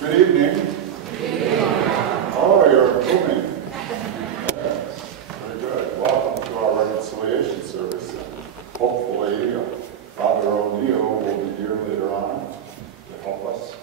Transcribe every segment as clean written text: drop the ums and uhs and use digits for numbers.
Good evening. Oh, you're improving. Yes, very good. Welcome to our reconciliation service. Hopefully, Father O'Neill will be here later on to help us.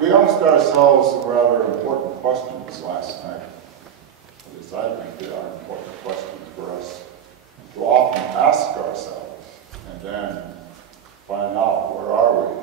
We asked ourselves some rather important questions last night. At least I think they are important questions for us to often ask ourselves and then find out where are we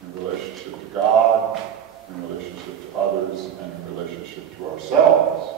in relationship to God, in relationship to others, and in relationship to ourselves.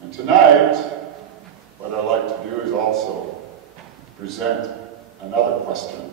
And tonight, what I'd like to do is also present another question.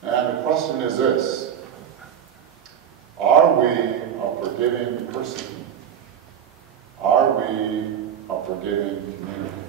And the question is this: are we a forgiving person? Are we a forgiving community?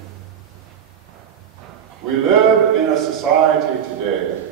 We live in a society today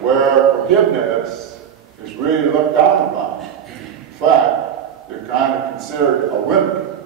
where forgiveness is really looked down upon. In fact, you're kind of considered a wimp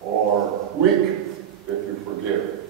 or weak if you forgive.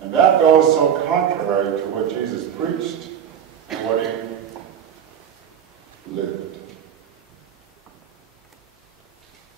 And that goes so contrary to what Jesus preached and what he lived.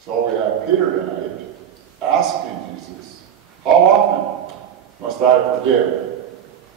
So we have Peter tonight asking Jesus, how often must I forgive?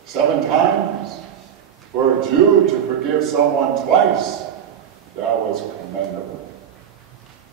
7 times? For a Jew to forgive someone twice, that was commendable.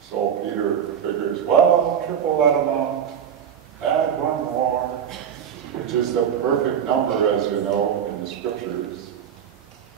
So Peter figures, well, triple that amount, add one more, which is the perfect number, as you know, in the scriptures.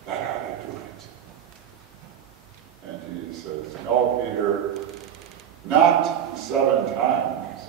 That ought to do it. And he says, no, Peter, not 7 times,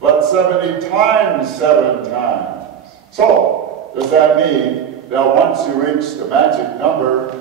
but 70 times 7 times. So, does that mean that once you reach the magic number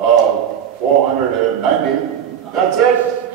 of 490, that's it?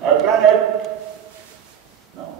I've done it? No.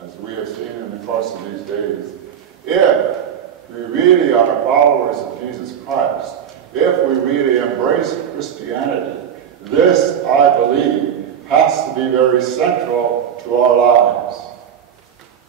As we have seen in the course of these days, if we really are followers of Jesus Christ, if we really embrace Christianity, this, I believe, has to be very central to our lives.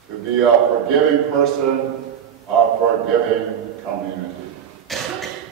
To be a forgiving person, a forgiving community.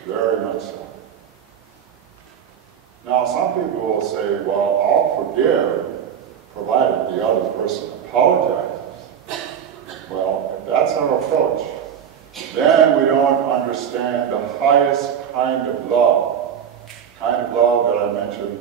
Very much so. Now, some people will say, well, I'll forgive, provided the other person apologizes. Well, if that's our approach, then we don't understand the highest kind of love that I mentioned,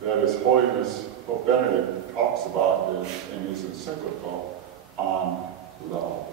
that His Holiness Pope Benedict talks about in his encyclical on love.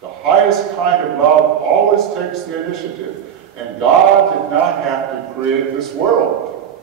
The highest kind of love always takes the initiative. And God did not have to create this world.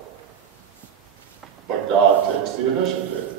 But God takes the initiative.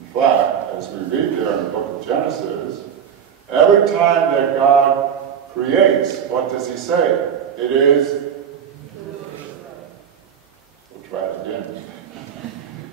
In fact, as we read there in the book of Genesis, every time that God creates, what does he say? It is... We'll try it again.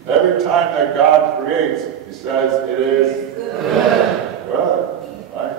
Every time that God creates, he says it is good. Good, right?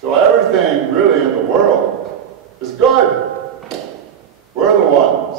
So everything really in the world is good. We're the ones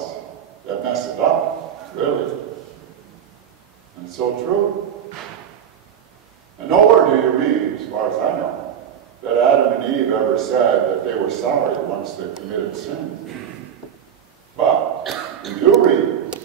that mess it up, really. And so true. And nowhere do you read, as far as I know, that Adam and Eve ever said that they were sorry once they committed sin. But we do read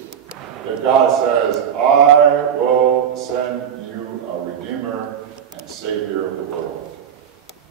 that God says, I will send you a Redeemer and Savior of the world,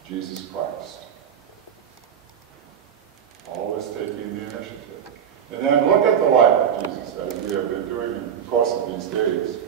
Jesus Christ. Always taking the initiative. And then look at the life of Jesus, as we have been doing in the course of these days.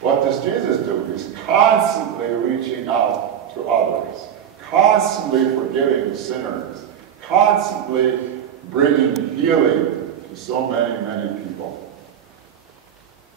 What does Jesus do? He's constantly reaching out to others, constantly forgiving sinners, constantly bringing healing to so many, many people.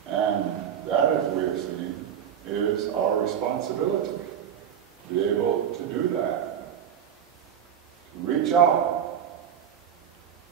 And that, as we have seen, is our responsibility, to be able to do that, to reach out.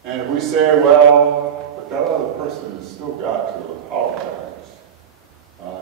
And if we say, well, but that other person has still got to apologize,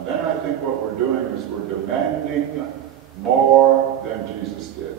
then I think what we're doing is we're demanding more than Jesus did.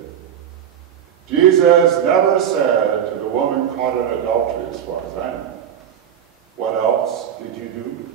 Jesus never said to the woman caught in adultery, as far as I know, what else did you do?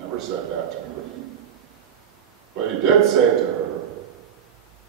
Never said that to her. But he did say to her,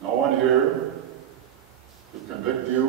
no one here to convict you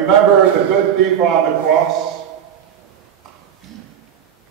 remember the good thief on the cross?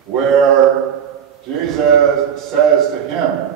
Where Jesus says to him,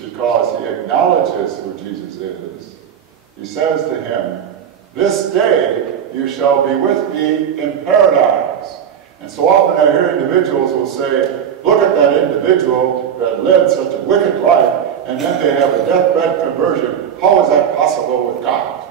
because he acknowledges who Jesus is, he says to him, "This day you shall be with me in paradise." And so often I hear individuals will say, look at that individual that led such a wicked life, and then they have a deathbed conversion. How is that possible with God?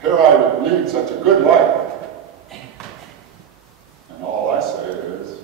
Here I lead such a good life. And all I say is,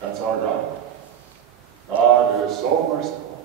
that's our God. God is so merciful,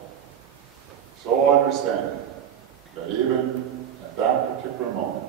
so understanding, that even at that particular moment,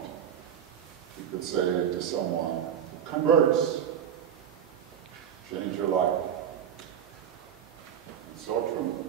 he could say to someone, converts, change your life. It's so true.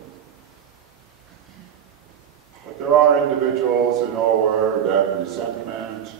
But there are individuals who know where that resentment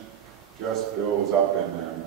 just builds up in them.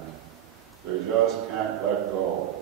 They just can't let go.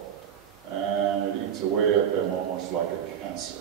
And it eats away at them almost like a cancer.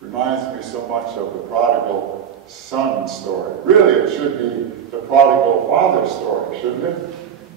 Reminds me so much of the prodigal son story. Really, it should be the prodigal father story, shouldn't it?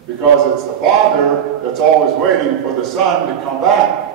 Because it's the father that's always waiting for the son to come back.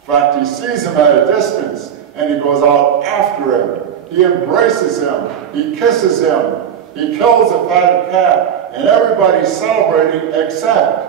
In fact, he sees him at a distance, and he goes out after him. He embraces him. He kisses him. He kills a fatted calf, and everybody's celebrating except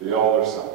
the elder son.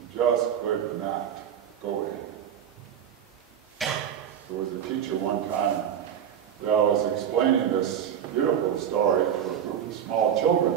He just could not go in. There was a teacher one time that I was explaining this beautiful story to a group of small children.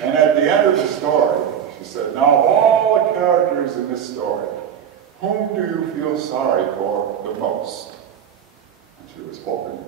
And at the end of the story, she said, now all the characters in this story, whom do you feel sorry for the most? And she was hoping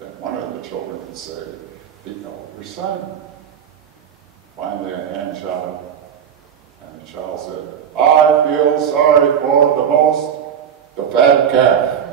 that one of the children would say, the elder son. Finally a hand shot up, and the child said, I feel sorry for the most, the fat calf.